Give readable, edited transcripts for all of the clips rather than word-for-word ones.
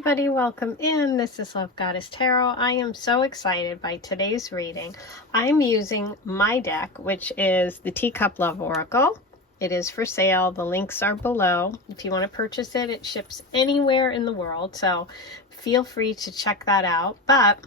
everybody, welcome in. This is Love Goddess Tarot. I am so excited by today's reading. I'm using my deck, which is the Teacup Love Oracle. It is for sale. The links are below. If you want to purchase it, it ships anywhere in the world, so feel free to check that out. But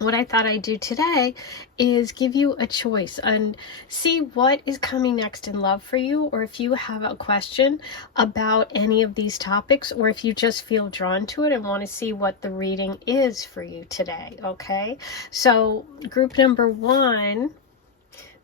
what I thought I'd do today is give you a choice and see what is coming next in love for you, or if you have a question about any of these topics, or if you just feel drawn to it and want to see what the reading is for you today. Okay, so group number one,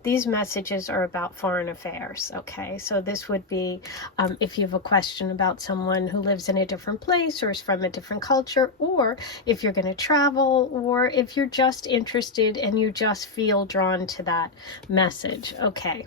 these messages are about foreign affairs. Okay, so this would be if you have a question about someone who lives in a different place or is from a different culture, or if you're going to travel, or if you're just interested and you just feel drawn to that message. Okay,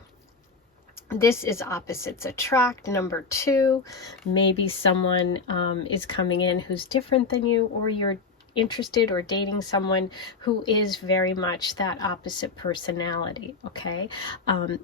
this is opposites attract. Number two, maybe someone is coming in who's different than you, or you're interested or dating someone who is very much that opposite personality. Okay,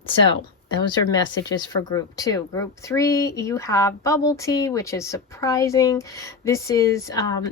so those are messages for group two. Group three, you have bubble tea, which is surprising. This is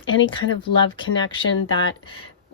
any kind of love connection that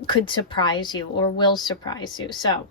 could surprise you or will surprise you. So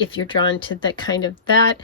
if you're drawn to the kind of that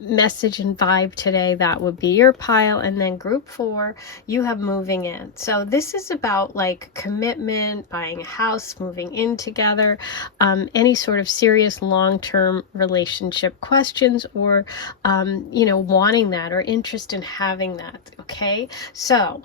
message and vibe today, that would be your pile. And then group four, you have moving in. So this is about like commitment, buying a house, moving in together, any sort of serious long-term relationship questions, or wanting that or interest in having that. Okay, so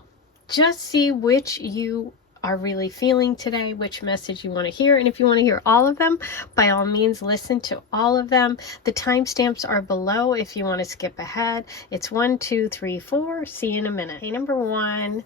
just see which you are really feeling today, which message you want to hear. And if you want to hear all of them, by all means, listen to all of them. The timestamps are below if you want to skip ahead. It's 1, 2, 3, 4. See you in a minute. Okay, number one,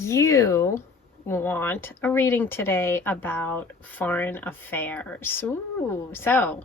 you want a reading today about foreign affairs. Ooh, so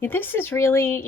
this is really,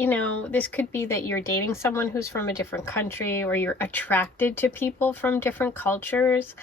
this could be that you're dating someone who's from a different country, or you're attracted to people from different cultures,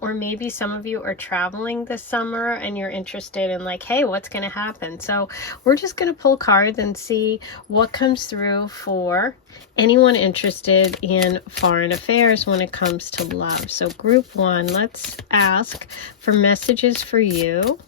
or maybe some of you are traveling this summer and you're interested in like, hey, what's going to happen? So we're just going to pull cards and see what comes through for anyone interested in foreign affairs when it comes to love. So group one, let's ask for messages for you.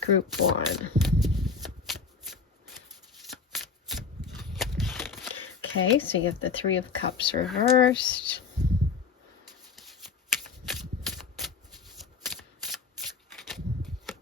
Group one. Okay, so you have the Three of Cups reversed.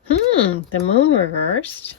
The Moon reversed.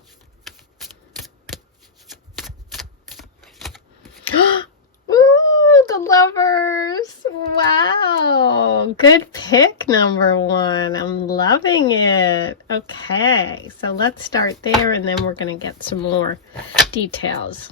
Ooh, the Lovers. Wow. Good pick, number one. I'm loving it. Okay, so let's start there, and then we're going to get some more details.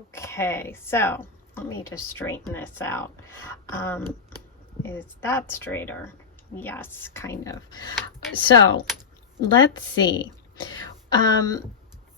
Okay, so let me just straighten this out. Is that straighter? Yes, kind of. So let's see.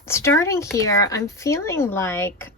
Starting here, I'm feeling like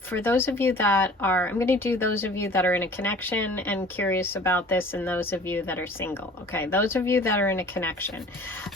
for those of you that are, I'm going to do those of you that are in a connection and curious about this, and those of you that are single. Okay, those of you that are in a connection,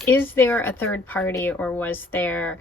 is there a third party, or was there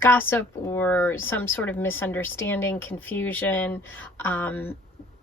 gossip or some sort of misunderstanding, confusion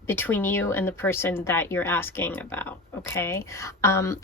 between you and the person that you're asking about? Okay,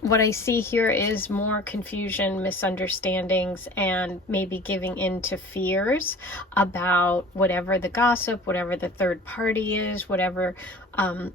what I see here is more confusion, misunderstandings, and maybe giving in to fears about whatever the gossip, whatever the third party is, whatever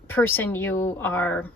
person you are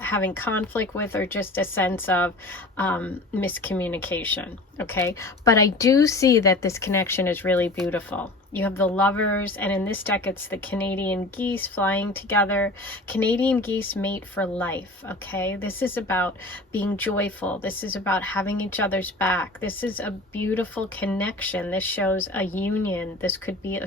having conflict with, or just a sense of miscommunication. Okay, but I do see that this connection is really beautiful. You have the Lovers, and in this deck it's the Canadian geese flying together. Canadian geese mate for life. Okay, this is about being joyful. This is about having each other's back. This is a beautiful connection. This shows a union. This could be a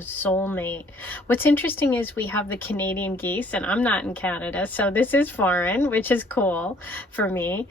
soulmate. What's interesting is we have the Canadian geese, and I'm not in Canada, so this is foreign, which is cool for me.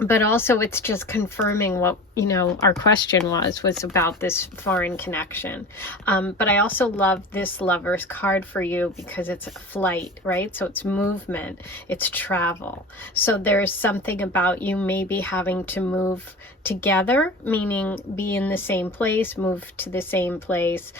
But also it's just confirming what you know, our question was about this foreign connection. But I also love this Lover's card for you because it's flight, right? So it's movement, it's travel. So there's something about you maybe having to move together, meaning be in the same place, move to the same place.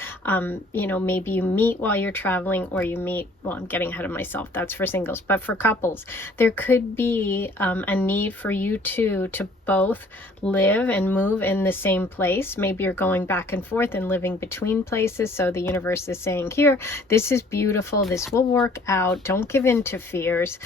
You know, maybe you meet while you're traveling, or you meet, well, I'm getting ahead of myself, that's for singles, but for couples, there could be a need for you two to both live and move in the same place. Maybe you're going back and forth and living between places. So the universe is saying here, this is beautiful, this will work out, don't give in to fears.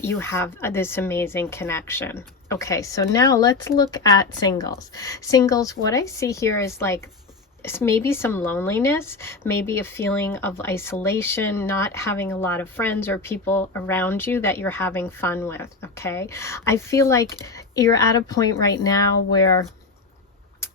You have this amazing connection. Okay, so now let's look at singles. Singles, what I see here is like maybe some loneliness, maybe a feeling of isolation, not having a lot of friends or people around you that you're having fun with, okay? I feel like you're at a point right now where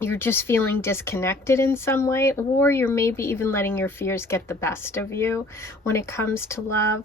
you're just feeling disconnected in some way, or you're maybe even letting your fears get the best of you when it comes to love.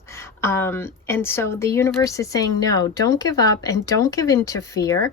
And so the universe is saying, no, don't give up and don't give in to fear,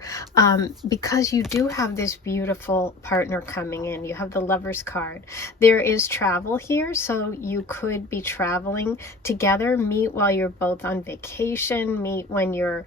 because you do have this beautiful partner coming in. You have the Lover's card. There is travel here, so you could be traveling together, meet while you're both on vacation, meet when you're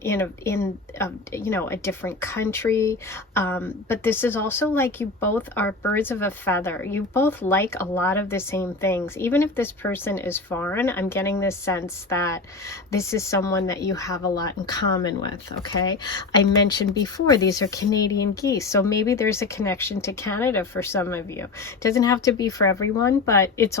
in a different country. But this is also like you both are birds of a feather. You both like a lot of the same things. Even if this person is foreign, I'm getting this sense that this is someone that you have a lot in common with, okay? I mentioned before, these are Canadian geese, so maybe there's a connection to Canada for some of you. It doesn't have to be for everyone, but it's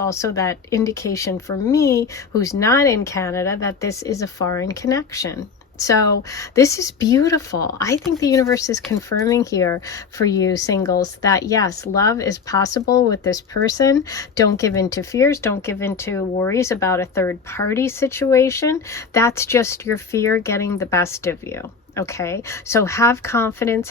also that indication for me, who's not in Canada, that this is a foreign connection. So this is beautiful. I think the universe is confirming here for you singles that yes, love is possible with this person. Don't give in to fears. Don't give in to worries about a third party situation. That's just your fear getting the best of you. Okay, so have confidence,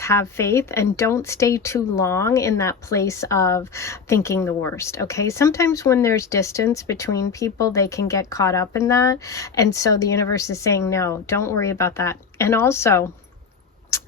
have faith, and don't stay too long in that place of thinking the worst. Okay, sometimes when there's distance between people, they can get caught up in that. And so the universe is saying, no, don't worry about that. And also,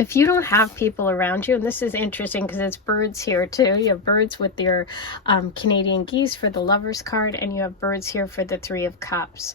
if you don't have people around you, and this is interesting because it's birds here too. You have birds with your Canadian geese for the Lover's card, and you have birds here for the Three of Cups.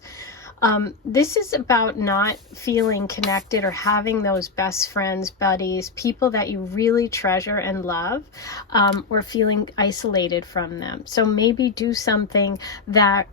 This is about not feeling connected or having those best friends, buddies, people that you really treasure and love, or feeling isolated from them. So maybe do something that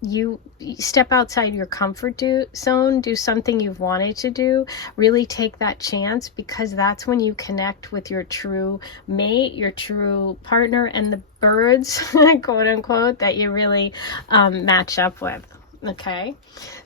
you step outside your comfort zone, do something you've wanted to do, really take that chance, because that's when you connect with your true mate, your true partner, and the birds, quote unquote, that you really match up with. Okay,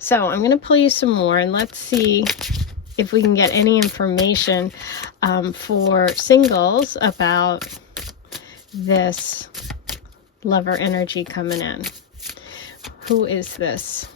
so I'm going to pull you some more and let's see if we can get any information for singles about this lover energy coming in. Who is this?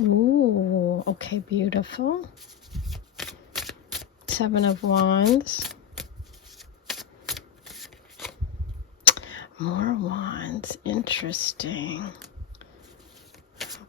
Ooh, okay, beautiful. Seven of Wands. More wands. Interesting.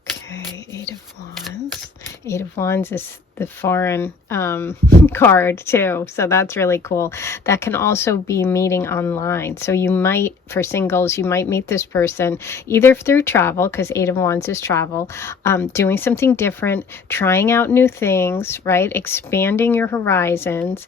Okay, Eight of Wands. Eight of Wands is the foreign card too, so that's really cool. That can also be meeting online. So you might, for singles, you might meet this person either through travel, because Eight of Wands is travel, doing something different, trying out new things, right? Expanding your horizons,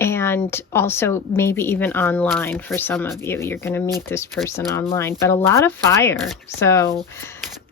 and also maybe even online for some of you. You're going to meet this person online, but a lot of fire. So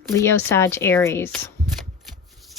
Leo, Sag, Aries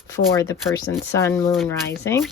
for the person, Sun, Moon, Rising.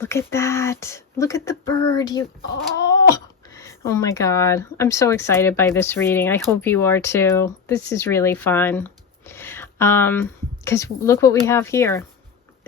Look at that. Look at the bird. Oh my God. I'm so excited by this reading. I hope you are too. This is really fun. Because look what we have here.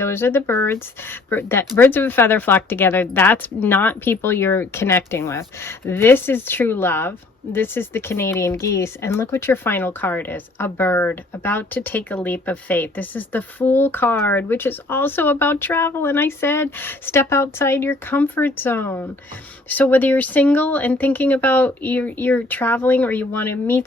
Those are the birds. Birds of a feather flock together. That's not people you're connecting with. This is true love. This is the Canadian geese. And look what your final card is. A bird about to take a leap of faith. This is the Fool card, which is also about travel. And I said, step outside your comfort zone. So whether you're single and thinking about you're traveling, or you want to meet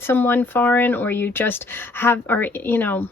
someone foreign, or you just have, or, you know,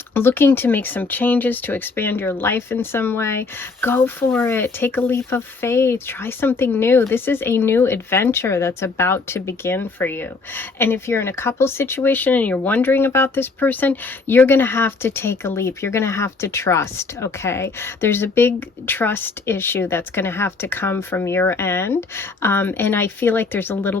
looking to make some changes to expand your life in some way, go for it. Take a leap of faith. Try something new. This is a new adventure that's about to begin for you. And if you're in a couple situation and you're wondering about this person, you're going to have to take a leap. You're going to have to trust, okay? There's a big trust issue that's going to have to come from your end. And I feel like there's a little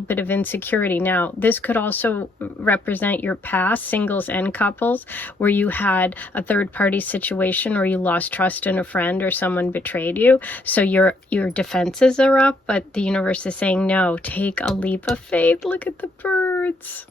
bit of insecurity. Now, this could also represent your past, singles and couples, where you had a third-party situation, or you lost trust in a friend, or someone betrayed you. So your defenses are up, but the universe is saying, no, take a leap of faith. Look at the birds.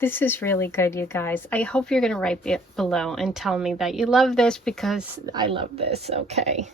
This is really good, you guys. I hope you're going to write below and tell me that you love this, because I love this, okay?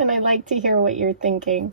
And I like to hear what you're thinking.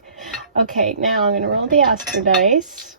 Okay, now I'm going to roll the Astro dice.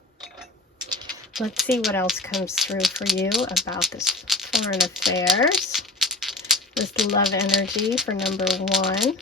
Let's see what else comes through for you about this foreign affairs. This love energy for number 1.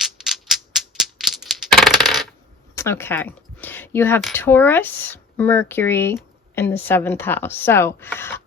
Okay. You have Taurus, Mercury, in the 7th house. So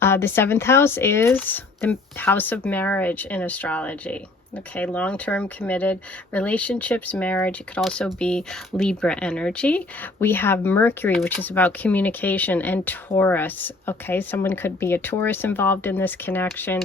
the 7th house is the house of marriage in astrology. Okay, long-term committed relationships, marriage. It could also be Libra energy. We have Mercury, which is about communication, and Taurus. Okay, someone could be a Taurus involved in this connection.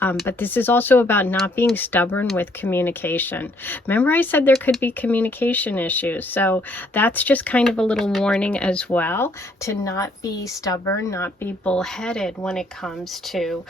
But this is also about not being stubborn with communication. Remember I said there could be communication issues. So that's just kind of a little warning as well, to not be stubborn, not be bullheaded when it comes to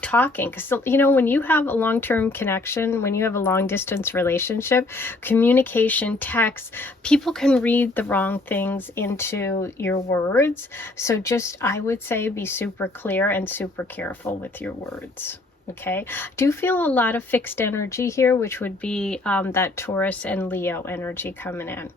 talking. Because, when you have a long-term connection, when you have a long-distance relationship, communication, text, people can read the wrong things into your words. So just, I would say, be super clear and super careful with your words. Okay, do feel a lot of fixed energy here, which would be that Taurus and Leo energy coming in.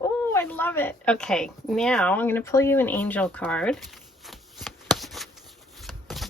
Oh, I love it. Okay, now I'm going to pull you an angel card.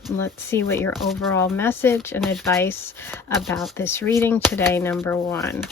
Let's see what your overall message and advice about this reading today, number 1.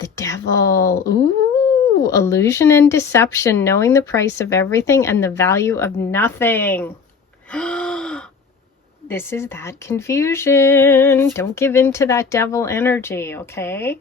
The Devil. Ooh, illusion and deception, knowing the price of everything and the value of nothing. This is that confusion. Don't give in to that devil energy, okay?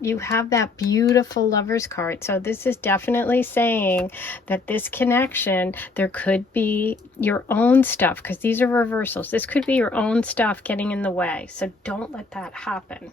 You have that beautiful Lover's card. So this is definitely saying that this connection, there could be your own stuff, because these are reversals. This could be your own stuff getting in the way. So don't let that happen.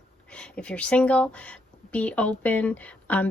If you're single, be open,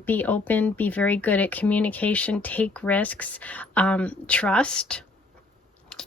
be very good at communication, take risks, trust.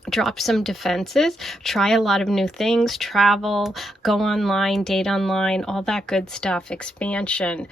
Drop some defenses, try a lot of new things, travel, go online, date online, all that good stuff, expansion,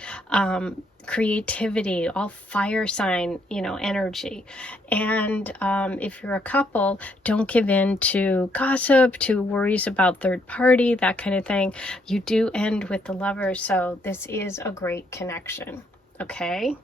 creativity, all fire sign, energy. And if you're a couple, don't give in to gossip, to worries about third party, that kind of thing. You do end with the Lovers, so this is a great connection, okay?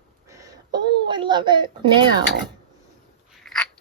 Oh, I love it. Now,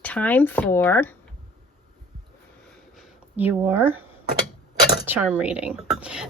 time for your charm reading.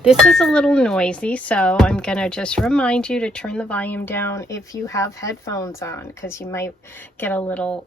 This is a little noisy, so I'm gonna just remind you to turn the volume down if you have headphones on, because you might get a little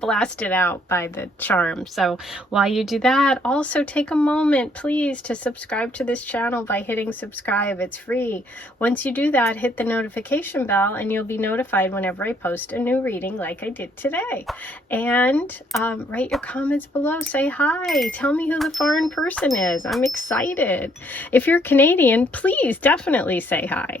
blasted out by the charm. So while you do that, also take a moment, please, to subscribe to this channel by hitting subscribe. It's free. Once you do that, hit the notification bell and you'll be notified whenever I post a new reading like I did today. And write your comments below. Say hi. Tell me who the foreign person is. I'm excited. If you're Canadian, please definitely say hi.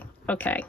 Okay.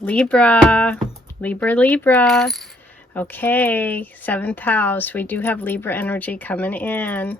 Libra. Okay, 7th house. We do have Libra energy coming in.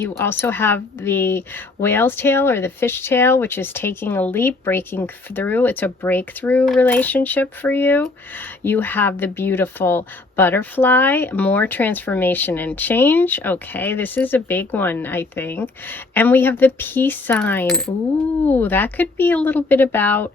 You also have the whale's tail or the fish tail, which is taking a leap, breaking through. It's a breakthrough relationship for you. You have the beautiful butterfly, more transformation and change. Okay, this is a big one, I think. And we have the peace sign. Ooh, that could be a little bit about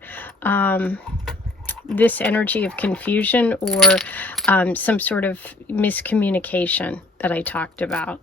this energy of confusion or some sort of miscommunication that I talked about.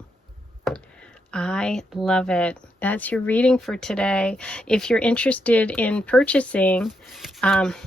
I love it. That's your reading for today. If you're interested in purchasing,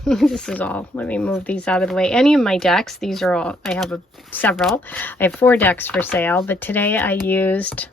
this is all, let me move these out of the way. Any of my decks, these are all, I have several. I have 4 decks for sale, but today I used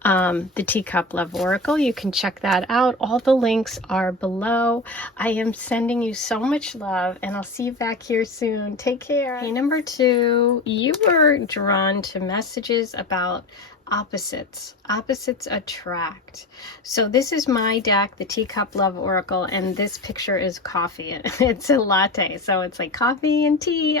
the Teacup Love Oracle. You can check that out. All the links are below. I am sending you so much love, and I'll see you back here soon. Take care. Okay, number 2, you were drawn to messages about opposites. Opposites attract. So this is my deck, the Teacup Love Oracle, and this picture is coffee. It's a latte, so it's like coffee and tea,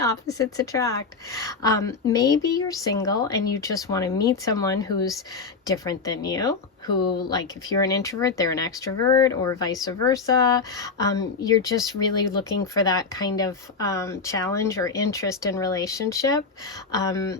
opposites attract. Maybe you're single and you just want to meet someone who's different than you, who, like, if you're an introvert, they're an extrovert, or vice versa. You're just really looking for that kind of challenge or interest in relationship.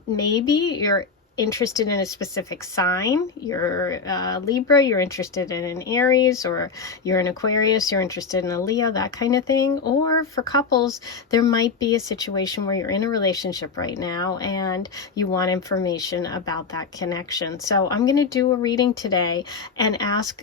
Maybe you're interested in a specific sign. You're Libra, you're interested in an Aries, or you're an Aquarius, you're interested in a Leo, that kind of thing. Or for couples, there might be a situation where you're in a relationship right now and you want information about that connection. So I'm going to do a reading today and ask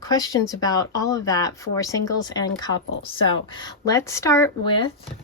questions about all of that for singles and couples. So let's start with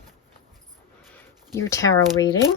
your tarot reading.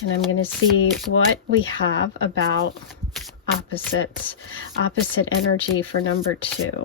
And I'm going to see what we have about opposites, opposite energy for number 2.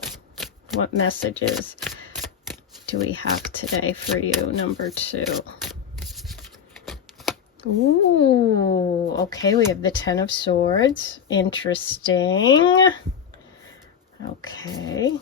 What messages do we have today for you, number 2? Ooh, okay, we have the 10 of Swords. Interesting. Okay.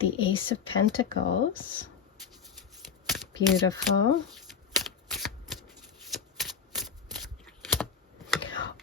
The Ace of Pentacles. Beautiful.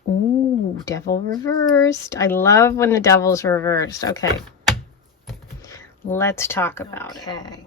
Ooh, Devil reversed. I love when the Devil's reversed. Okay. Let's talk about it.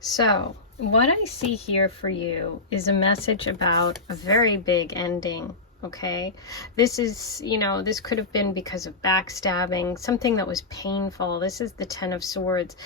So, what I see here for you is a message about a very big ending. Okay, this is, you know, this could have been because of backstabbing, something that was painful. This is the 10 of Swords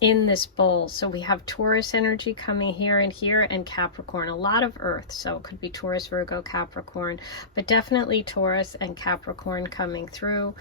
in this bowl. So we have Taurus energy coming here and here, and Capricorn, a lot of earth. So it could be Taurus, Virgo, Capricorn, but definitely Taurus and Capricorn coming through.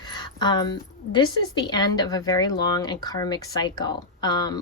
This is the end of a very long and karmic cycle,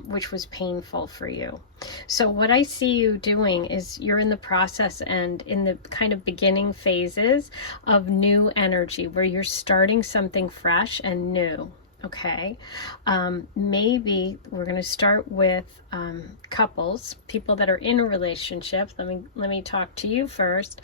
which was painful for you. So what I see you doing is you're in the process and in the kind of beginning phases of new energy where you're starting something fresh and new. Okay, maybe we're going to start with couples, people that are in a relationship. Let me talk to you first.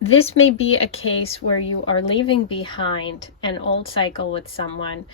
This may be a case where you are leaving behind an old cycle with someone,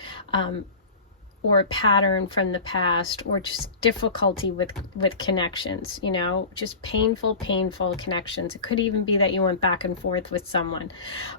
or a pattern from the past, or just difficulty with connections, you know, just painful connections. It could even be that you went back and forth with someone.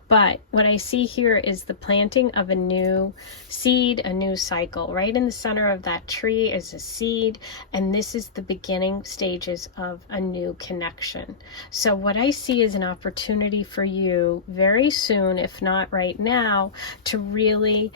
But what I see here is the planting of a new seed, a new cycle. Right in the center of that tree is a seed, and this is the beginning stages of a new connection. So what I see is an opportunity for you very soon, if not right now, to really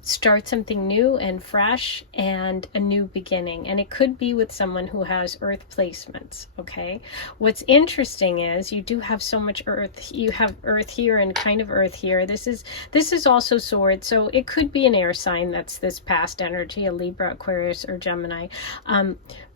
start something new and fresh and a new beginning. And it could be with someone who has earth placements. Okay, what's interesting is you do have so much earth. You have earth here and kind of earth here. This is also sword, so it could be an air sign that's this past energy, a Libra, Aquarius, or Gemini.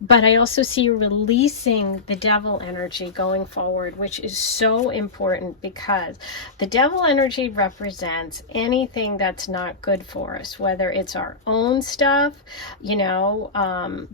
But I also see you releasing the Devil energy going forward, which is so important because the Devil energy represents anything that's not good for us, whether it's our own stuff, you know,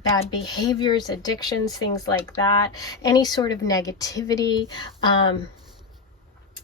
bad behaviors, addictions, things like that, any sort of negativity.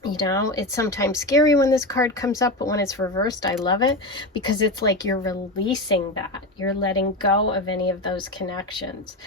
You know, it's sometimes scary when this card comes up, but when it's reversed, I love it because it's like you're releasing that. You're letting go of any of those connections,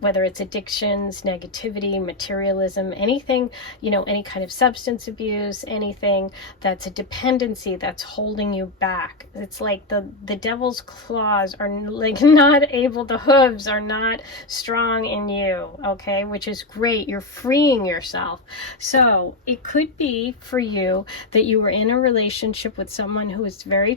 whether it's addictions, negativity, materialism, anything, you know, any kind of substance abuse, anything that's a dependency that's holding you back. It's like the devil's claws are like not able, the hooves are not strong in you, okay, which is great. You're freeing yourself. So it could be for you that you were in a relationship with someone who is very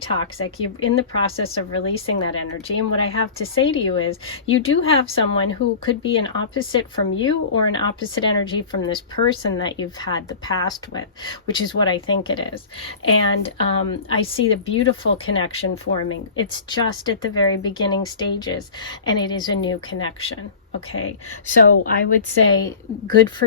toxic. You're in the process of releasing that energy. And what I have to say to you is you do have someone who could be an opposite from you or an opposite energy from this person that you've had the past with, which is what I think it is. And I see the beautiful connection forming. It's just at the very beginning stages, and it is a new connection. Okay, so I would say good for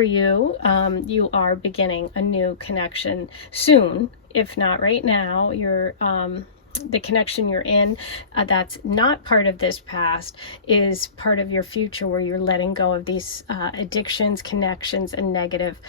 you. You are beginning a new connection soon, if not right now. You're the connection you're in that's not part of this past is part of your future, where you're letting go of these addictions, connections, and negative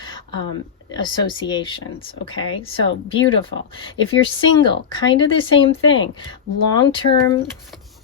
associations. Okay, so beautiful. If you're single, kind of the same thing. Long-term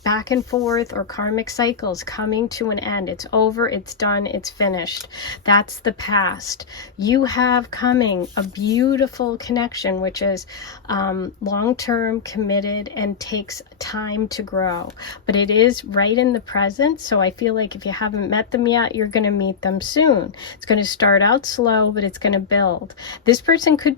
back and forth or karmic cycles coming to an end. It's over, it's done, it's finished. That's the past. You have coming a beautiful connection, which is long-term, committed, and takes time to grow. But it is right in the present, so I feel like if you haven't met them yet, you're going to meet them soon. It's going to start out slow, but it's going to build. This person could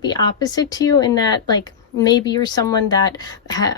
be opposite to you in that, like, maybe you're someone that,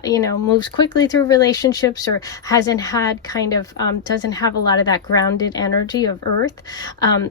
you know, moves quickly through relationships or hasn't had kind of, doesn't have a lot of that grounded energy of earth.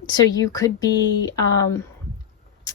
So you could be, you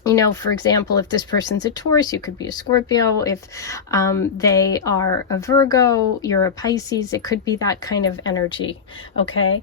know, for example, if this person's a Taurus, you could be a Scorpio. If they are a Virgo, you're a Pisces. It could be that kind of energy, okay?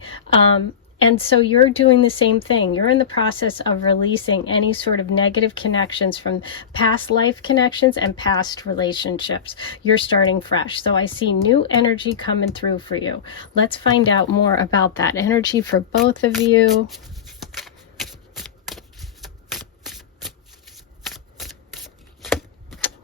And so you're doing the same thing. You're in the process of releasing any sort of negative connections from past life connections and past relationships. You're starting fresh. So I see new energy coming through for you. Let's find out more about that energy for both of you.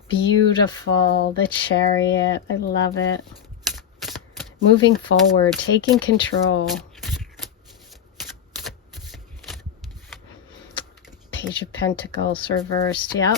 Beautiful. The Chariot. I love it. Moving forward, taking control. Page of Pentacles reversed. Yep.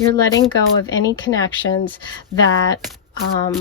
You're letting go of any connections that are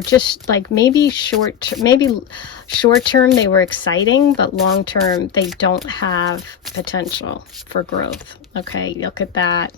just like maybe short term they were exciting, but long term they don't have potential for growth. Okay, look at that.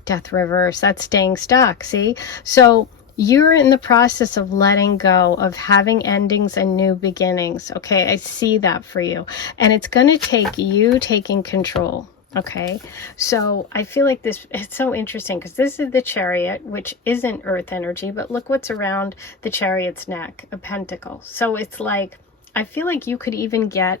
Death reverse. That's staying stuck. See? So you're in the process of letting go, of having endings and new beginnings. Okay, I see that for you. And it's going to take you taking control. Okay, so I feel like this, it's so interesting because this is the Chariot, which isn't earth energy, but look what's around the Chariot's neck, a pentacle. So it's like, I feel like you could even get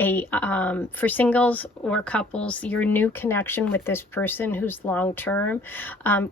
a, for singles or couples, your new connection with this person who's long-term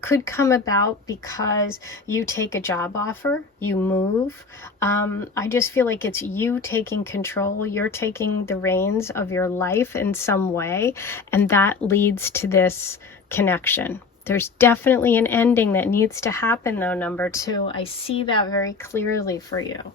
could come about because you take a job offer, you move. I just feel like it's you taking control. You're taking the reins of your life in some way, and that leads to this connection. There's definitely an ending that needs to happen, though, number 2. I see that very clearly for you.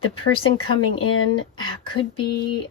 The person coming in could be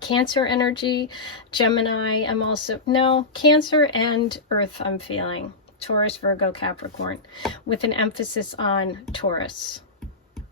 Cancer energy, Gemini. I'm also, no, Cancer and Earth I'm feeling. Taurus, Virgo, Capricorn, with an emphasis on Taurus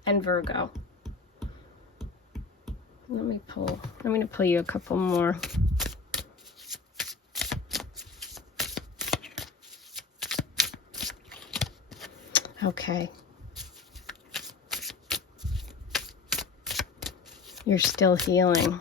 and Virgo. Let me pull, I'm going to pull you a couple more. Okay. You're still healing.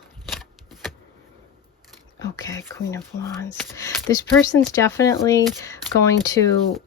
Okay, Queen of Wands. This person's definitely going to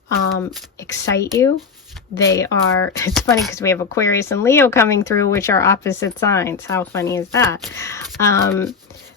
excite you. They are, it's funny because we have Aquarius and Leo coming through, which are opposite signs. How funny is that?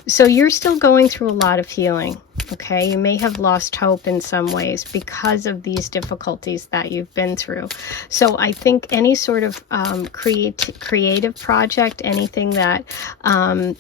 So you're still going through a lot of healing. Okay, you may have lost hope in some ways because of these difficulties that you've been through. So I think any sort of creative project, anything that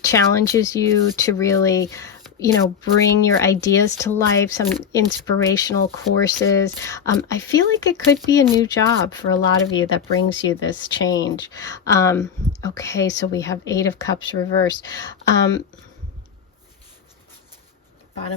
challenges you to really, you know, bring your ideas to life, some inspirational courses. I feel like it could be a new job for a lot of you that brings you this change. Okay, so we have 8 of Cups reversed. Bottom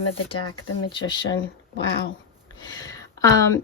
of the deck, the Magician. Wow.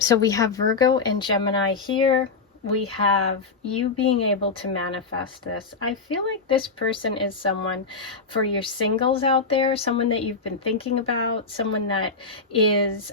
So we have Virgo and Gemini here. We have you being able to manifest this. I feel like this person is someone for your singles out there, someone that you've been thinking about, someone that is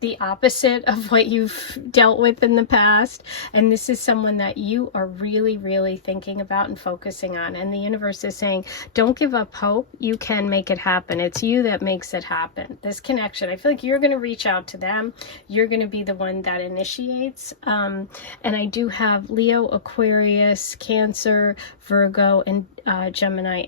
the opposite of what you've dealt with in the past. And this is someone that you are really, really thinking about and focusing on. And the universe is saying, don't give up hope. You can make it happen. It's you that makes it happen. This connection, I feel like you're going to reach out to them. You're going to be the one that initiates. And I do have Leo, Aquarius, Cancer, Virgo, and Gemini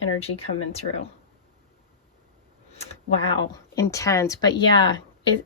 energy coming through. Wow, intense. But yeah,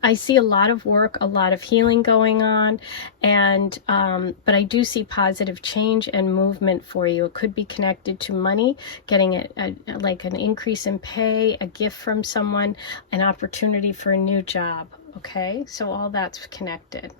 I see a lot of work, a lot of healing going on, and but I do see positive change and movement for you. It could be connected to money, getting like an increase in pay, a gift from someone, an opportunity for a new job. Okay, so all that's connected.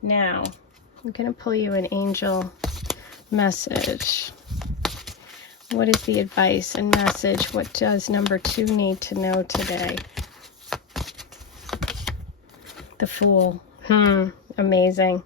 Now, I'm going to pull you an angel message. What is the advice and message? What does number 2 need to know today? The Fool. Amazing.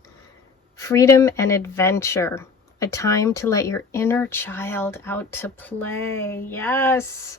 Freedom and adventure. A time to let your inner child out to play. Yes.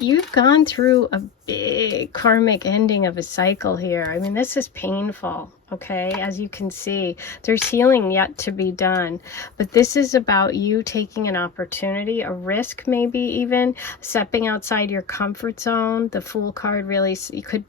You've gone through a big karmic ending of a cycle here. I mean, this is painful, okay? As you can see, there's healing yet to be done. But this is about you taking an opportunity, a risk maybe even, stepping outside your comfort zone. The Fool card really, it could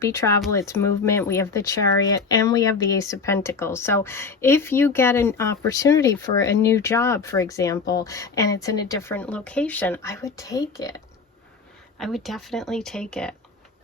be travel, it's movement. We have the Chariot and we have the Ace of Pentacles. So if you get an opportunity for a new job, for example, and it's in a different location, I would take it. I would definitely take it.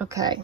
Okay.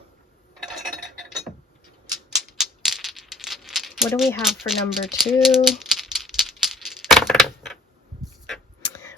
What do we have for number 2?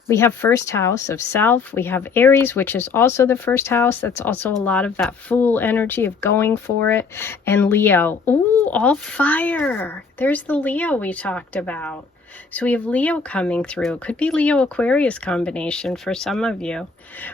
We have first house of self. We have Aries, which is also the first house. That's also a lot of that Fool energy of going for it. And Leo. Ooh, all fire. There's the Leo we talked about. So we have Leo coming through. Could be Leo-Aquarius combination for some of you.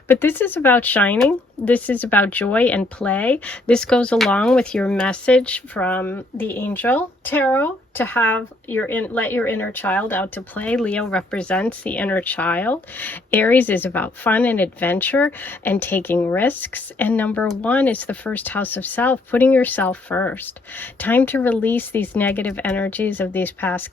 But this is about shining. This is about joy and play. This goes along with your message from the angel tarot to have let your inner child out to play. Leo represents the inner child. Aries is about fun and adventure and taking risks. And number 1 is the first house of self, putting yourself first. Time to release these negative energies of these past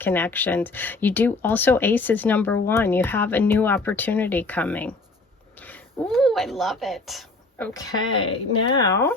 connections. You do also, Ace is number 1. You have a new opportunity coming. Ooh, I love it. Okay, now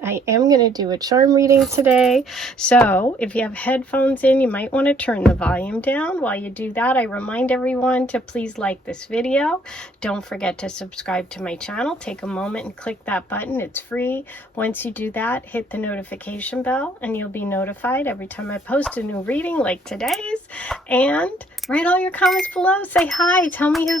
I am going to do a charm reading today. So if you have headphones in, you might want to turn the volume down. While you do that, I remind everyone to please like this video. Don't forget to subscribe to my channel. Take a moment and click that button. It's free. Once you do that, hit the notification bell and you'll be notified every time I post a new reading like today's. And write all your comments below. Say hi. Tell me who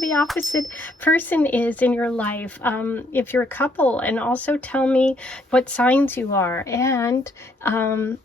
the opposite person is in your life. If you're a couple, and also tell me what signs you are. And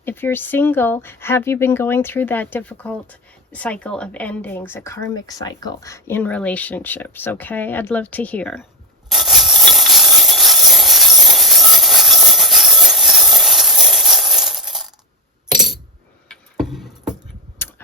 if you're single, have you been going through that difficult cycle of endings, a karmic cycle in relationships? Okay, I'd love to hear.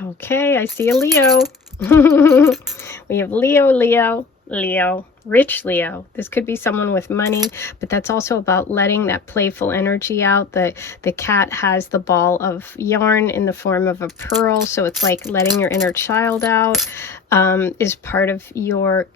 Okay, I see a Leo. We have Leo, Leo, Leo, rich Leo. This could be someone with money, but that's also about letting that playful energy out. The cat has the ball of yarn in the form of a pearl, so it's like letting your inner child out is part of your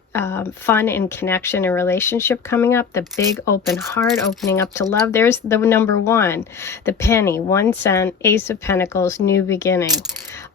fun and connection and relationship coming up. The big open heart, opening up to love. There's the number 1, the penny, 1 cent, Ace of Pentacles, new beginning.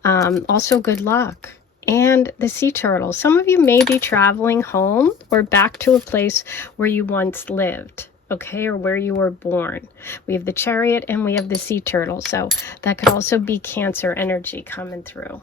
Also good luck. And the sea turtle. Some of you may be traveling home or back to a place where you once lived, okay, or where you were born. We have the Chariot and we have the sea turtle. So that could also be Cancer energy coming through.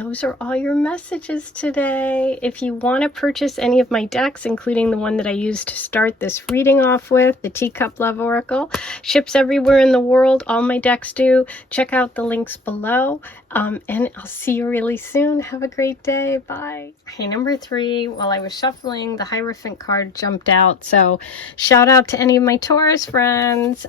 those are all your messages today. If you want to purchase any of my decks, including the one that I used to start this reading off with, the Teacup Love Oracle, ships everywhere in the world. All my decks do. Check out the links below. And I'll see you really soon. Have a great day. Bye. Okay, number 3, while I was shuffling, the Hierophant card jumped out. So shout out to any of my Taurus friends.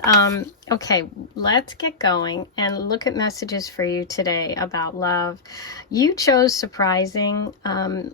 Okay, let's get going and look at messages for you today about love. You chose surprising.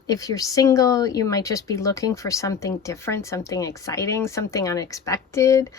If you're single, you might just be looking for something different, something exciting, something unexpected.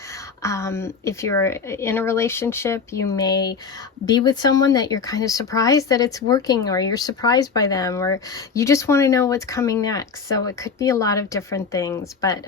If you're in a relationship, you may be with someone that you're kind of surprised that it's working, or you're surprised by them, or you just want to know what's coming next. So it could be a lot of different things, but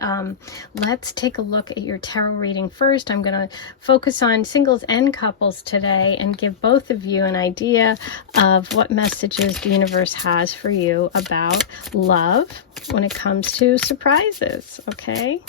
let's take a look at your tarot reading first. I'm going to focus on singles and couples today and give both of you an idea of what messages the universe has for you about love when it comes to surprises. Okay,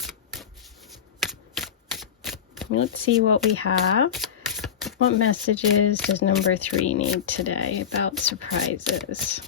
let's see what we have. What messages does number 3 need today about surprises?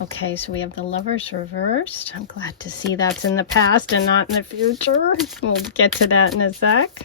Okay, so we have the Lovers reversed. I'm glad to see that's in the past and not in the future. We'll get to that in a sec.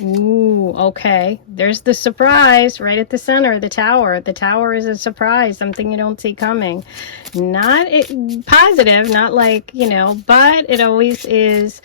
Ooh, okay. There's the surprise right at the center, the Tower. The Tower is a surprise, something you don't see coming. Not positive, not like, but it always is,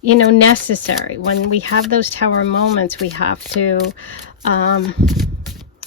necessary. When we have those Tower moments, we have to,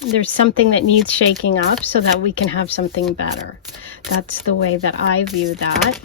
there's something that needs shaking up so that we can have something better. That's the way that I view that.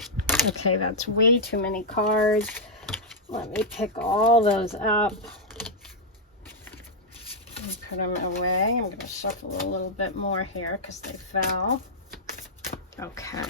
Okay, that's way too many cards. Let me pick all those up. Put them away. I'm going to shuffle a little bit more here because they fell. Okay.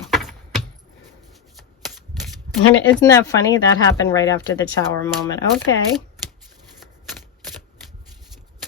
And isn't that funny? That happened right after the Tower moment. Okay.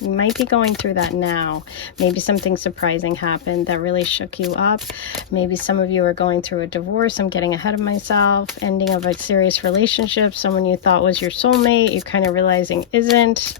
You might be going through that now. Maybe something surprising happened that really shook you up. Maybe some of you are going through a divorce. I'm getting ahead of myself. Ending of a serious relationship. Someone you thought was your soulmate, you're kind of realizing isn't.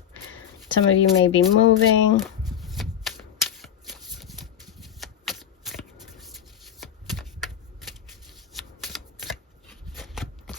Some of you may be moving.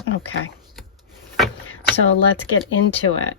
Okay. So let's get into it.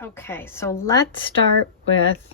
Okay, so let's start with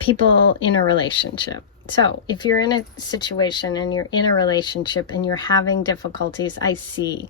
people in a relationship. So if you're in a situation and you're in a relationship and you're having difficulties, I see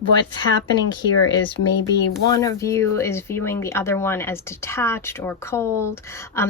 what's happening here is maybe one of you is viewing the other one as detached or cold.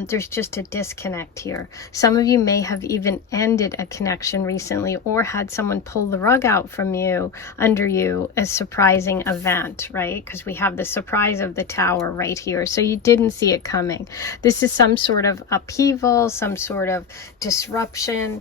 There's just a disconnect here. Some of you may have even ended a connection recently or had someone pull the rug out from you, under you, a surprising event, right? Because we have the surprise of the Tower right here. So you didn't see it coming. This is some sort of upheaval, some sort of disruption,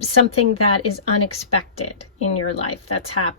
something that is unexpected in your life that's happened.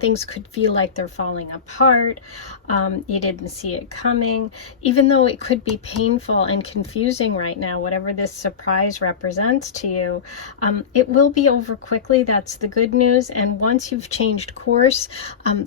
Things could feel like they're falling apart. You didn't see it coming. Even though it could be painful and confusing right now, whatever this surprise represents to you, it will be over quickly. That's the good news. And once you've changed course,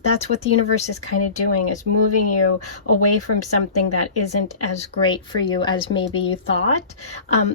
that's what the universe is kind of doing, is moving you away from something that isn't as great for you as maybe you thought.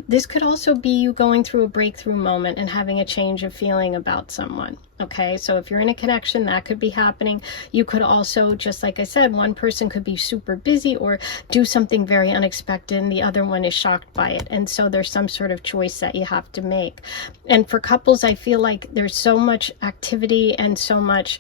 This could also be you going through a breakthrough moment and having a change of feeling about someone. Okay, so if you're in a connection, that could be happening. You could also, just like I said, one person could be super busy or do something very unexpected and the other one is shocked by it. And so there's some sort of choice that you have to make. And for couples, I feel like there's so much activity and so much,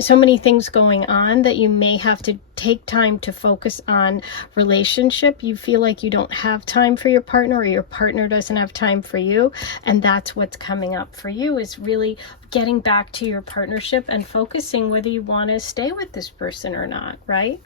so many things going on that you may have to take time to focus on relationship. You feel like you don't have time for your partner, or your partner doesn't have time for you. And that's what's coming up for you, is really getting back to your partnership and focusing whether you want to stay with this person or not, right?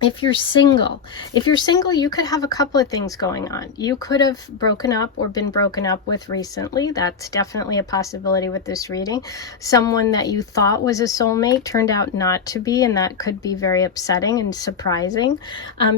If you're single, you could have a couple of things going on. You could have broken up or been broken up with recently. That's definitely a possibility with this reading. Someone that you thought was a soulmate turned out not to be, and that could be very upsetting and surprising.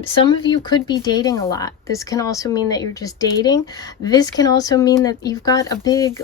Some of you could be dating a lot. This can also mean that you're just dating. This can also mean that you've got a big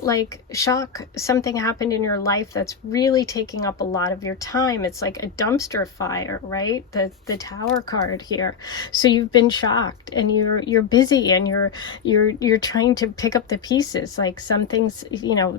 shock. Something happened in your life that's really taking up a lot of your time. It's like a dumpster fire, right? The Tower card here. So you've been shocked, and you're busy, and you're trying to pick up the pieces. Like something's,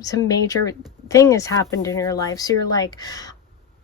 some major thing has happened in your life. So you're like,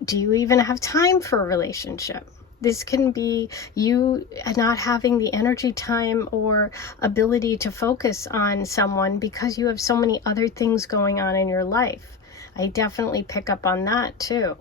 do you even have time for a relationship? This can be you not having the energy, time, or ability to focus on someone because you have so many other things going on in your life. I definitely pick up on that too.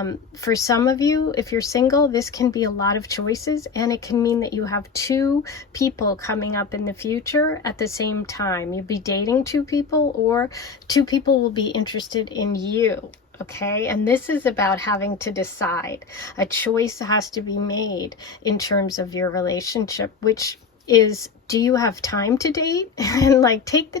For some of you, if you're single, this can be a lot of choices, and it can mean that you have two people coming up in the future at the same time. You'll be dating two people, or two people will be interested in you. Okay, and this is about having to decide. A choice has to be made in terms of your relationship, which is, do you have time to date? And take the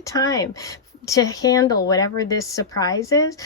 time to handle whatever this surprise is.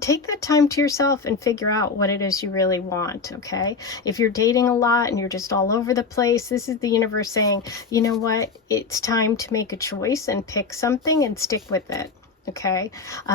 Take that time to yourself and figure out what it is you really want, okay? If you're dating a lot and you're just all over the place, this is the universe saying, you know what? It's time to make a choice and pick something and stick with it, okay?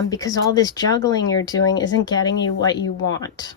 Because all this juggling you're doing isn't getting you what you want.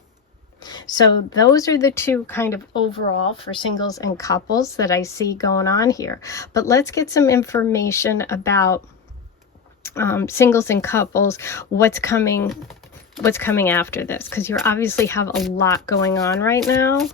So those are the two kind of overall for singles and couples that I see going on here. But let's get some information about singles and couples, what's coming after this, because you obviously have a lot going on right now.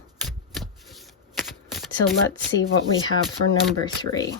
So let's see what we have for number 3.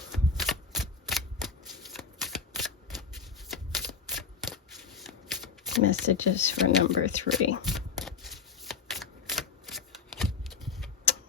Messages for number 3.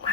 Wow,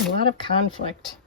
a lot of conflict.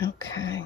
Okay.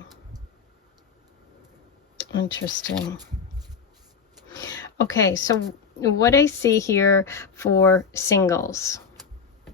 Interesting. Okay, so what I see here for singles.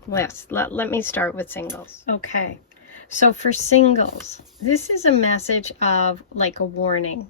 Yes, let me start with singles. Okay, so for singles, this is a message of a warning.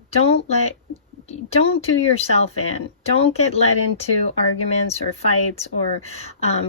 Don't do yourself in. Don't get led into arguments or fights or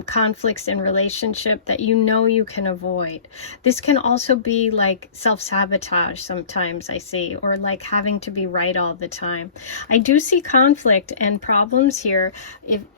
conflicts in relationship that you can avoid. This can also be self-sabotage sometimes, I see, or having to be right all the time. I do see conflict and problems here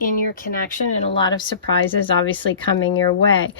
in your connection, and a lot of surprises obviously coming your way.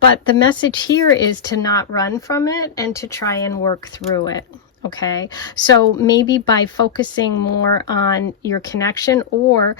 But the message here is to not run from it and to try and work through it. Okay, so maybe by focusing more on your connection, or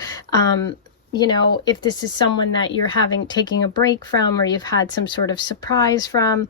if this is someone that you're taking a break from, or you've had some sort of surprise from,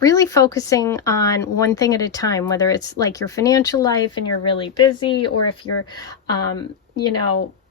really focusing on one thing at a time, whether it's your financial life and you're really busy, or if you're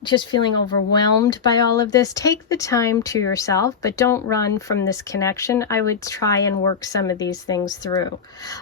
just feeling overwhelmed by all of this, take the time to yourself, but don't run from this connection. I would try and work some of these things through,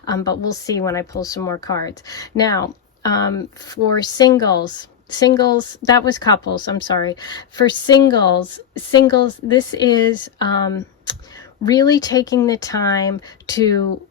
but we'll see when I pull some more cards. Now, for singles, that was couples, I'm sorry. For singles, this is really taking the time to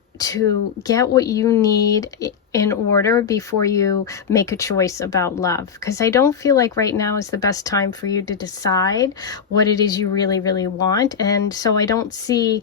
get what you need in order before you make a choice about love, because I don't feel like right now is the best time for you to decide what it is you really, really want. And so I don't see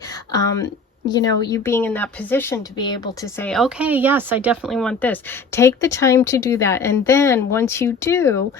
you being in that position to be able to say, okay, yes, I definitely want this. Take the time to do that, and then once you do,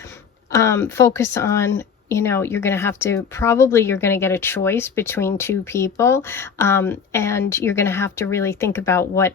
focus on you're going to get a choice between two people, and you're going to have to really think about what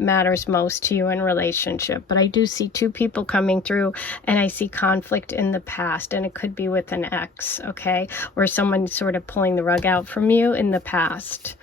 matters most to you in a relationship. But I do see two people coming through, and I see conflict in the past, and it could be with an ex, okay, or someone sort of pulling the rug out from you in the past.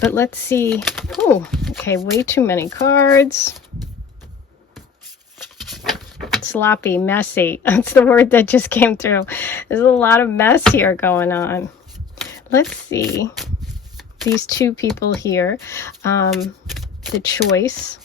But let's see. Oh, okay, way too many cards. Sloppy, messy. That's the word that just came through. There's a lot of mess here going on. Let's see. These two people here. the choice.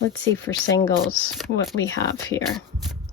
Let's see for singles what we have here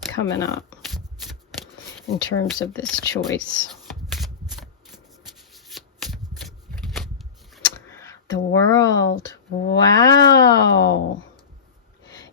coming up in terms of this choice. The World. Wow.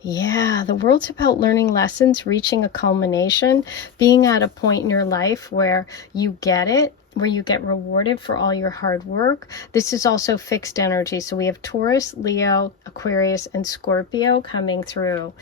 Yeah, the World's about learning lessons, reaching a culmination, being at a point in your life where you get it, where you get rewarded for all your hard work. This is also fixed energy. So we have Taurus, Leo, Aquarius, and Scorpio coming through.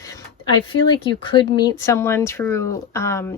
I feel like you could meet someone through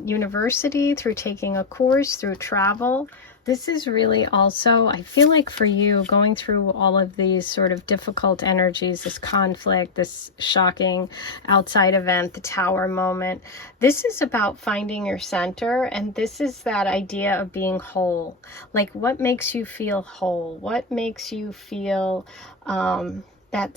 university, through taking a course, through travel. This is really also, I feel like for you, going through all of these sort of difficult energies, this conflict, this shocking outside event, the tower moment, this is about finding your center, and this is that idea of being whole. Like, what makes you feel whole? What makes you feel that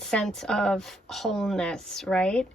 sense of wholeness, right?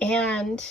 And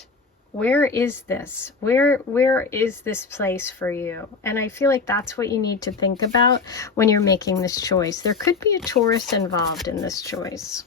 where is this? Where is this place for you? And I feel like that's what you need to think about when you're making this choice. There could be a Taurus involved in this choice.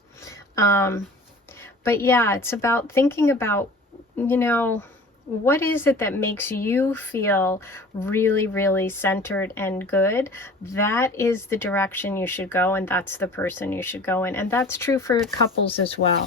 But yeah, it's about thinking about, you know, what is it that makes you feel really, really centered and good? That is the direction you should go, and that's the person you should go in. And that's true for couples as well.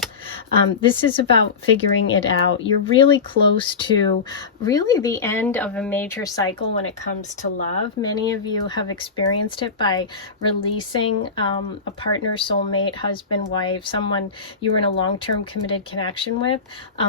This is about figuring it out. You're really close to really the end of a major cycle when it comes to love. Many of you have experienced it by releasing a partner, soulmate, husband, wife, someone you were in a long-term committed connection with.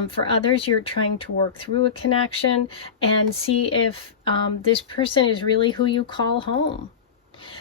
For others, you're trying to work through a connection and see if this person is really who you call home.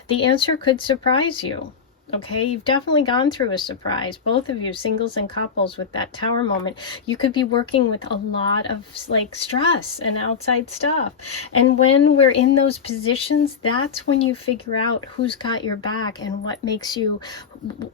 The answer could surprise you. Okay, you've definitely gone through a surprise, both of you, singles and couples, with that tower moment. You could be working with a lot of like stress and outside stuff. And when we're in those positions, that's when you figure out who's got your back and what makes you,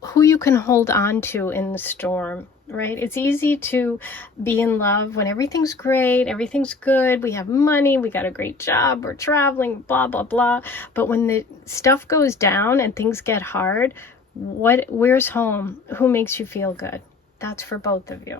who you can hold on to in the storm. Right? It's easy to be in love when everything's great, everything's good, we have money, we got a great job, we're traveling, blah, blah, blah. But when the stuff goes down and things get hard, where's home? Who makes you feel good? That's for both of you.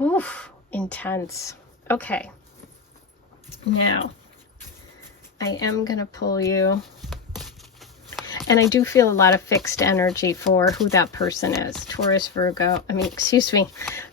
Oof, intense. Okay. Now, I am going to pull you. And I do feel a lot of fixed energy for who that person is. Taurus,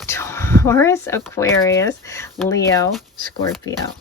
Taurus, Aquarius, Leo, Scorpio.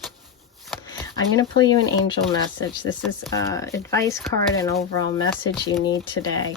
I'm going to pull you an angel message. This is advice card and overall message you need today.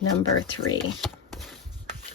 Number 3.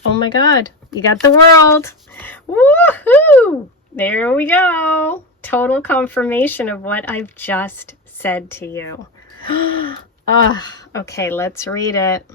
Oh my God, you got the World. Woohoo! There we go. Total confirmation of what I've just said to you. Okay, let's read it.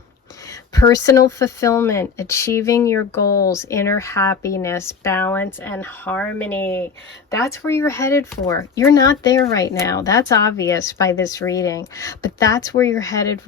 Personal fulfillment, achieving your goals, inner happiness, balance, and harmony. That's where you're headed for. You're not there right now. That's obvious by this reading, but that's where you're headed,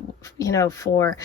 for.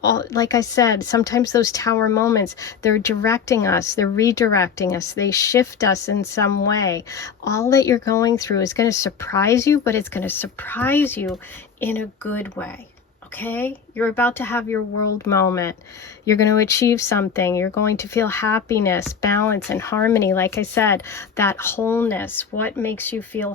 Like I said, sometimes those tower moments, they're directing us, they're redirecting us, they shift us in some way. All that you're going through is going to surprise you, but it's going to surprise you in a good way. Okay? You're about to have your world moment. You're going to achieve something. You're going to feel happiness, balance, and harmony. Like I said, that wholeness. What makes you feel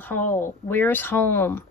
whole? Where's home?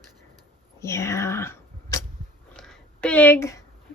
Yeah. Big,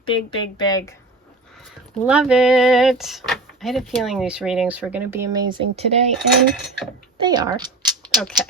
big, big, big. Love it. I had a feeling these readings were going to be amazing today, and they are. Okay.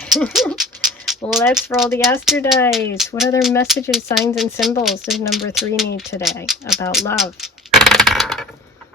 Let's roll the Aster dice. What other messages, signs, and symbols does number 3 need today about love?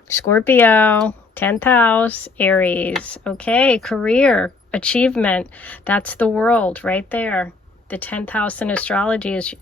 Scorpio, 10th house, Aries. Okay, career, achievement. That's the World right there. The 10th house in astrology is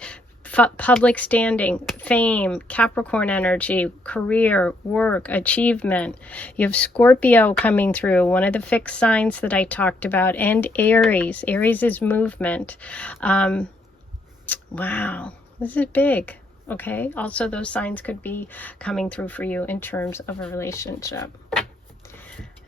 public standing, fame, Capricorn energy, career, work, achievement. You have Scorpio coming through, one of the fixed signs that I talked about, and Aries. Aries is movement. Wow, this is big. Okay, also those signs could be coming through for you in terms of a relationship.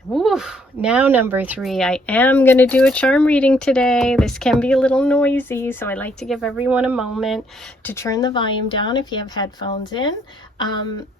Woo. Now number 3, I am going to do a charm reading today. This can be a little noisy, so I like to give everyone a moment to turn the volume down if you have headphones in.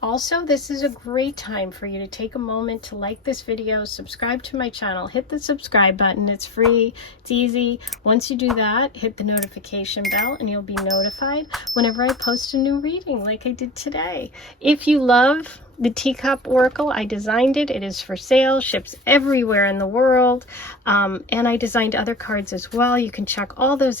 Also, this is a great time for you to take a moment to like this video, subscribe to my channel, hit the subscribe button. It's free, it's easy. Once you do that, hit the notification bell and you'll be notified whenever I post a new reading like I did today. If you love the Teacup Oracle, I designed it. It is for sale, ships everywhere in the world. And I designed other cards as well. You can check all those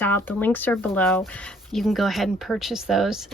out. The links are below. You can go ahead and purchase those.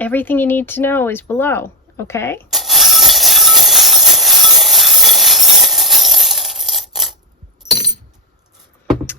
Everything you need to know is below, okay?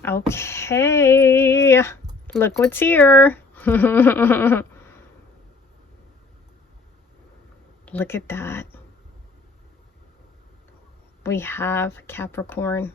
Okay, look what's here. Look at that. We have Capricorn,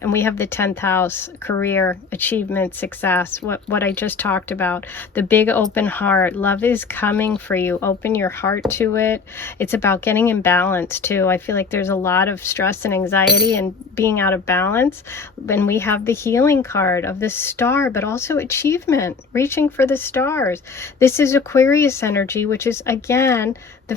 and we have the 10th house, career, achievement, success, what I just talked about. The big open heart. Love is coming for you. Open your heart to it. It's about getting in balance too. I feel like there's a lot of stress and anxiety and being out of balance. And we have the healing card of the star, but also achievement, reaching for the stars. This is Aquarius energy, which is again the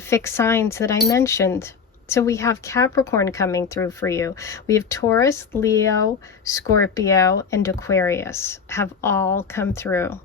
fixed signs that I mentioned. So we have Capricorn coming through for you. We have Taurus, Leo, Scorpio, and Aquarius have all come through.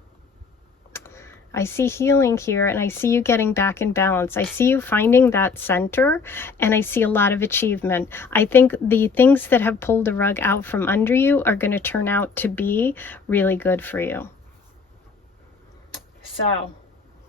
I see healing here, and I see you getting back in balance. I see you finding that center, and I see a lot of achievement. I think the things that have pulled the rug out from under you are going to turn out to be really good for you. So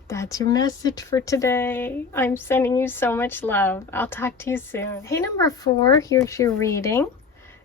that's your message for today. I'm sending you so much love. I'll talk to you soon. Hey, number 4, here's your reading.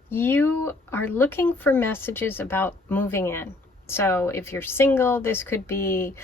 You are looking for messages about moving in. So if you're single, this could be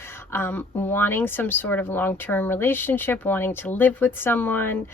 wanting some sort of long-term relationship, wanting to live with someone,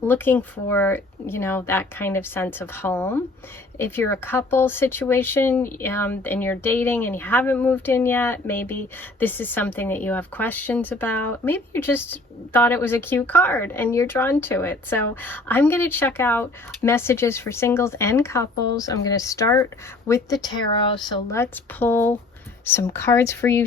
looking for, you know, that kind of sense of home. If you're a couple situation and you're dating and you haven't moved in yet, maybe this is something that you have questions about. Maybe you just thought it was a cute card and you're drawn to it. So I'm going to check out messages for singles and couples. I'm going to start with the tarot. So let's pull some cards for you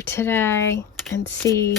today and see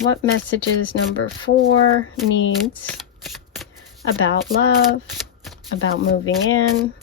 what messages number 4 needs about love, about moving in,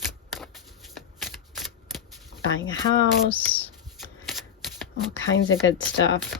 buying a house, all kinds of good stuff.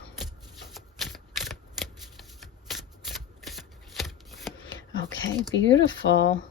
Okay, beautiful.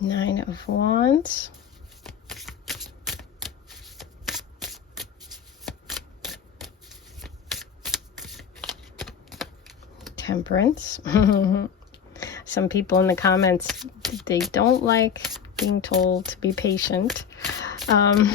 9 of Wands. Temperance. Some people in the comments, they don't like being told to be patient. So I'm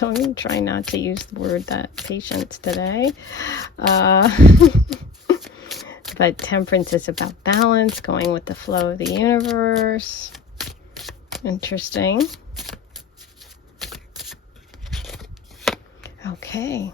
going to try not to use the word that patience today. But temperance is about balance, going with the flow of the universe. Interesting. Okay.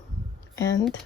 And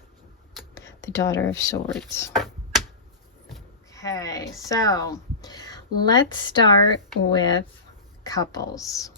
the Daughter of Swords. Okay, so let's start with couples.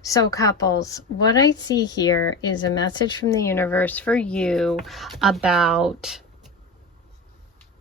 So couples, what I see here is a message from the universe for you about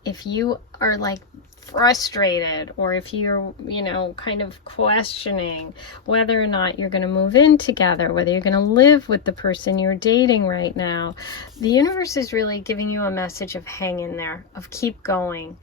if you are like frustrated, or if you're, you know, kind of questioning whether or not you're going to move in together, whether you're going to live with the person you're dating right now. The universe is really giving you a message of hang in there, of keep going.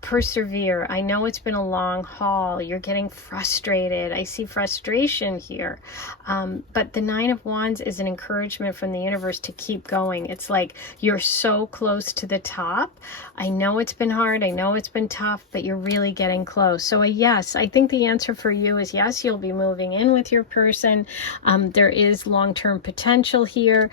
Persevere. I know it's been a long haul. You're getting frustrated. I see frustration here. But the 9 of Wands is an encouragement from the universe to keep going. It's like you're so close to the top. I know it's been hard. I know it's been tough, but you're really getting close. So yes, I think the answer for you is yes, you'll be moving in with your person. There is long-term potential here.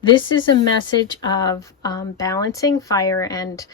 This is a message of balancing fire and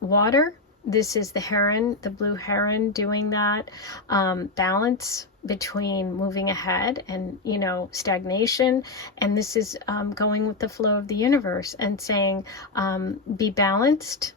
water. This is the heron, the blue heron, doing that balance between moving ahead and, you know, stagnation. And this is going with the flow of the universe and saying, be balanced,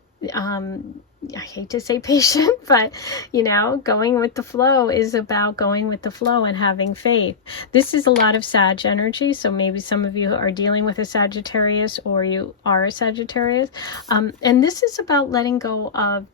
I hate to say patient, but you know, going with the flow is about going with the flow and having faith. This is a lot of Sag energy, so maybe some of you are dealing with a Sagittarius, or you are a Sagittarius, and this is about letting go of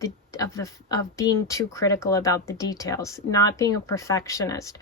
being too critical about the details, not being a perfectionist.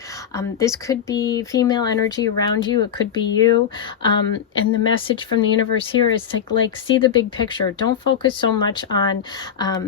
This could be female energy around you, it could be you, and the message from the universe here is to like see the big picture. Don't focus so much on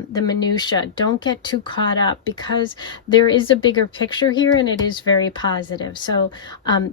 the minutia. Don't get too caught up, because there is a bigger picture here, and it is very positive. So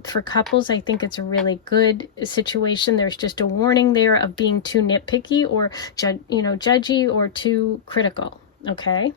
for couples, I think it's a really good situation. There's just a warning there of being too nitpicky or judgy or too critical. Okay,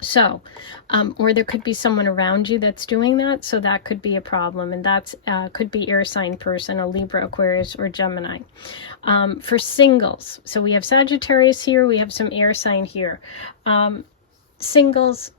so or there could be someone around you that's doing that, so that could be a problem, and that's could be air sign person, a Libra, Aquarius, or Gemini. For singles, so we have Sagittarius here, we have some air sign here. Singles,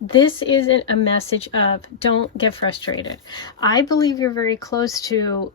this isn't a message of don't get frustrated. I believe you're very close to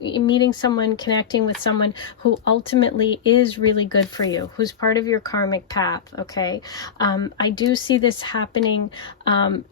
meeting someone, connecting with someone who ultimately is really good for you, who's part of your karmic path, okay? I do see this happening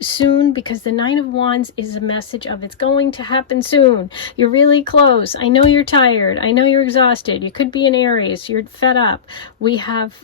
soon, because the Nine of Wands is a message of it's going to happen soon. You're really close. I know you're tired. I know you're exhausted. You could be an Aries. You're fed up. We have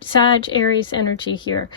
Sag, Aries energy here.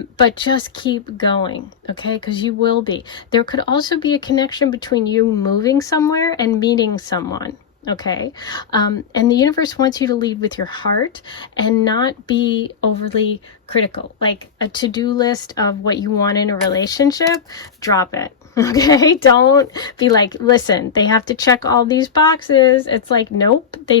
But just keep going, okay? Because you will be. There could also be a connection between you moving somewhere and meeting someone, okay? And the universe wants you to lead with your heart and not be overly critical. Like a to-do list of what you want in a relationship, drop it. Okay, don't be like, listen, they have to check all these boxes. It's like, nope, they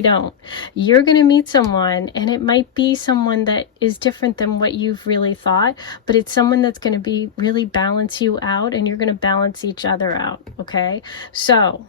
don't. You're going to meet someone, and it might be someone that is different than what you've really thought, but it's someone that's going to be really balance you out, and you're going to balance each other out. Okay, so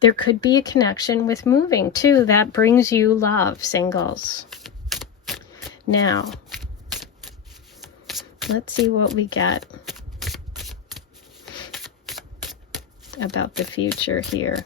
there could be a connection with moving too. That brings you love, singles. Now, let's see what we get about the future here.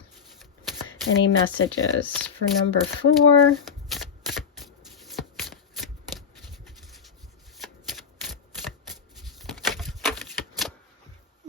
Any messages for number 4?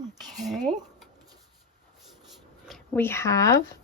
Okay. We have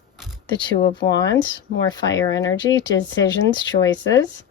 the Two of Wands, more fire energy, decisions, choices.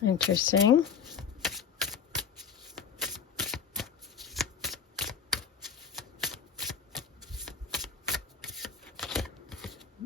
Interesting.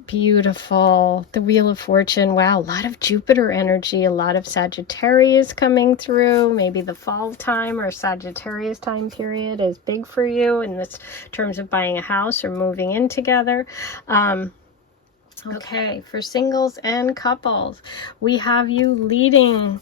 Beautiful. The Wheel of Fortune. Wow, a lot of Jupiter energy, a lot of Sagittarius coming through. Maybe the fall time or Sagittarius time period is big for you in this terms of buying a house or moving in together. Okay, for singles and couples, we have you leading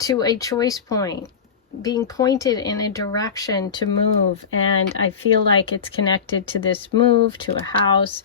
to a choice point, being pointed in a direction to move, and I feel like it's connected to this move to a house.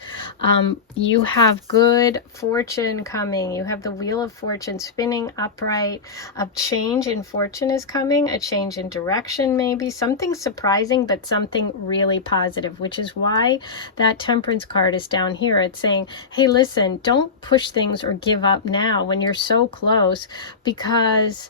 You have good fortune coming. You have the Wheel of Fortune spinning upright. A change in fortune is coming, a change in direction, maybe something surprising, but something really positive, which is why that Temperance card is down here. It's saying, hey, listen, don't push things or give up now when you're so close, because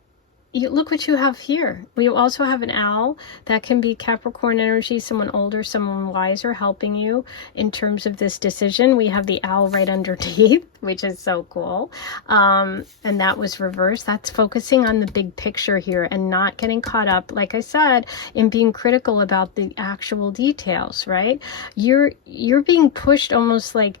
look what you have here. We also have an owl. That can be Capricorn energy, someone older, someone wiser helping you in terms of this decision. We have the owl right underneath, which is so cool. And that was reversed. That's focusing on the big picture here and not getting caught up, like I said, in being critical about the actual details, right? You're being pushed, almost like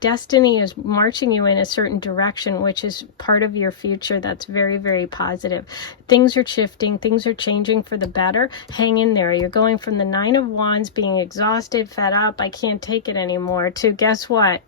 destiny is marching you in a certain direction, which is part of your future. That's very, very positive. Things are shifting, things are changing for the better. Hang in there. You're going from the Nine of Wands, being exhausted, fed up, I can't take it anymore, to guess what?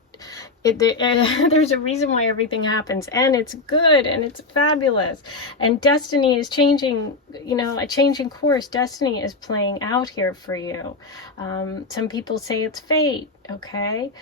There's a reason why everything happens, and it's good, and it's fabulous, and destiny is changing, a changing course. Destiny is playing out here for you. Some people say it's fate, okay?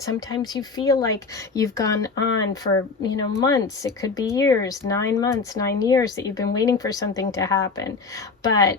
Sometimes you feel like you've gone on for, months. It could be years, 9 months, 9 years that you've been waiting for something to happen. But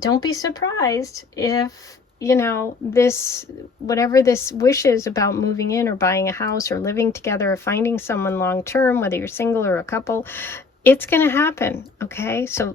don't be surprised if you know, this, whatever this wish is about moving in or buying a house or living together or finding someone long term, whether you're single or a couple, it's going to happen. Okay. So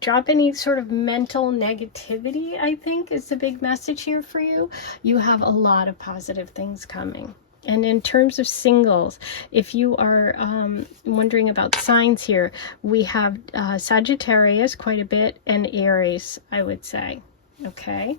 drop any sort of mental negativity, I think, is the big message here for you. You have a lot of positive things coming. And in terms of singles, if you are wondering about signs here, we have Sagittarius quite a bit and Aries, I would say. Okay.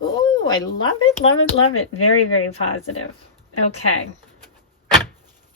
Oh, I love it, love it, love it. Very, very positive. Okay.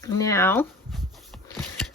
Now,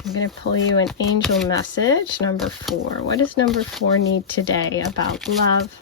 I'm going to pull you an angel message, number 4. What does number 4 need today about love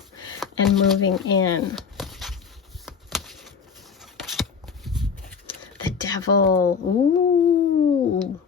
and moving in? The devil. Ooh.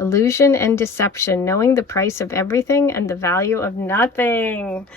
Illusion and deception, knowing the price of everything and the value of nothing.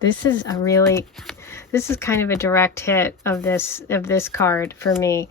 This is kind of a direct hit of this card for me,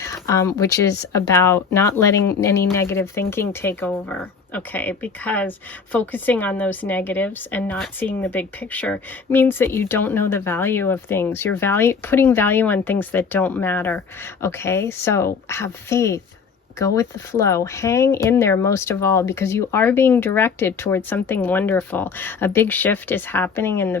which is about not letting any negative thinking take over. Okay, because focusing on those negatives and not seeing the big picture means that you don't know the value of things. You're putting value on things that don't matter. Okay, so have faith. Go with the flow. Hang in there most of all, because you are being directed towards something wonderful. A big shift is happening in the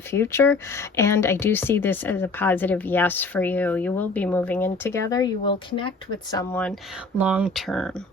future, and I do see this as a positive yes for you. You will be moving in together. You will connect with someone long term.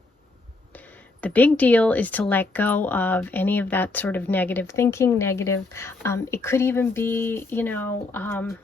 The big deal is to let go of any of that sort of negative thinking, it could even be, you know,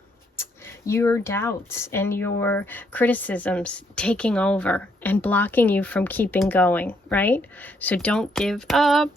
your doubts and your criticisms taking over and blocking you from keeping going, right? So don't give up.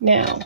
Now,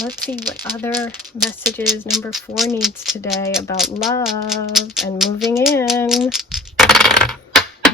let's see what other messages number 4 needs today about love and moving in.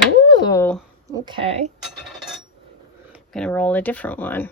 Ooh, okay. I'm going to roll a different one.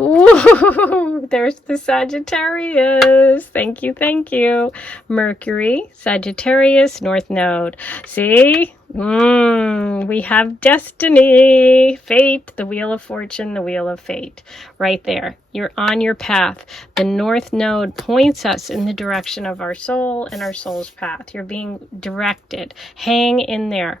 Ooh, there's the Sagittarius. Thank you, thank you. Mercury, Sagittarius, North Node. See? We have destiny, fate, the wheel of fortune, the wheel of fate. Right there. You're on your path. The North Node points us in the direction of our soul and our soul's path. You're being directed. Hang in there.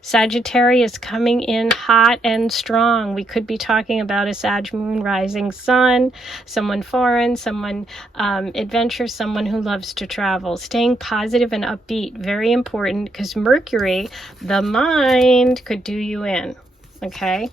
Sagittarius coming in hot and strong. We could be talking about a Sag moon rising sun, someone foreign, someone adventurous, someone who loves to travel. Staying positive and upbeat, very important, because Mercury, the mind, could do you in. Okay?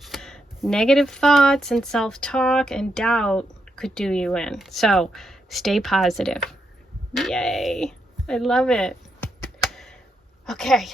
Negative thoughts and self-talk and doubt could do you in. So stay positive. Yay. I love it. Okay.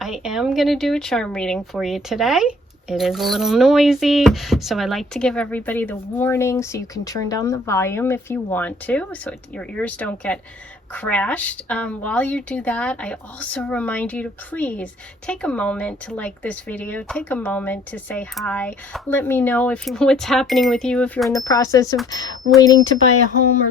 I am going to do a charm reading for you today. It is a little noisy, so I like to give everybody the warning so you can turn down the volume if you want to, so your ears don't get crashed. While you do that, I also remind you to please take a moment to like this video, take a moment to say hi, let me know what's happening with you, if you're in the process of waiting to buy a home or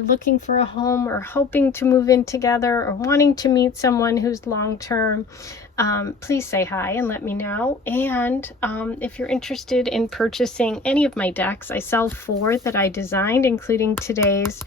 looking for a home or hoping to move in together or wanting to meet someone who's long-term. Please say hi and let me know. And if you're interested in purchasing any of my decks, I sell 4 that I designed, including today's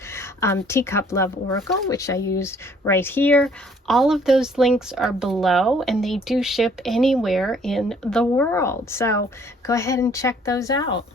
Teacup Love Oracle, which I use right here. All of those links are below, and they do ship anywhere in the world. So go ahead and check those out.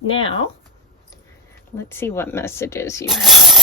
Now, let's see what messages you have.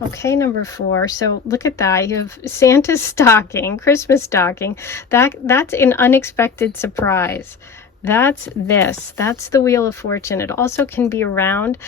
Okay, number 4. So look at that. You have Santa's stocking, Christmas stocking. That's an unexpected surprise. That's the Wheel of Fortune. It also can be around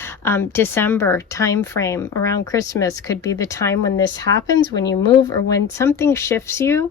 December time frame. Around Christmas could be the time when this happens, when you move or when something shifts you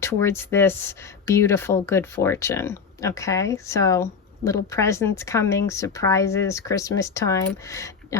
towards this beautiful good fortune. Okay, so little presents coming, surprises, Christmas time.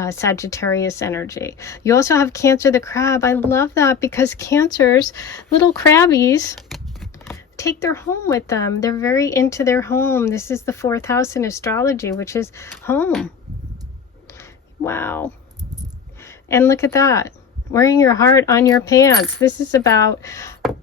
Sagittarius energy. You also have Cancer the crab. I love that because Cancers, little crabbies, take their home with them. They're very into their home. This is the 4th house in astrology, which is home. Wow. And look at that. Wearing your heart on your pants. This is about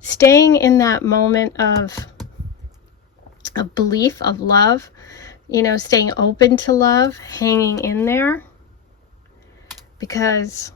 staying in that moment of of belief, of love, you know, staying open to love, hanging in there, because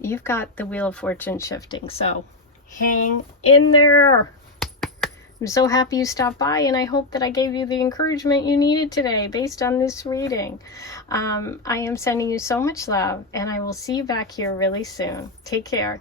you've got the Wheel of Fortune shifting. So hang in there. I'm so happy you stopped by, and I hope that I gave you the encouragement you needed today based on this reading. I am sending you so much love, and I will see you back here really soon. Take care.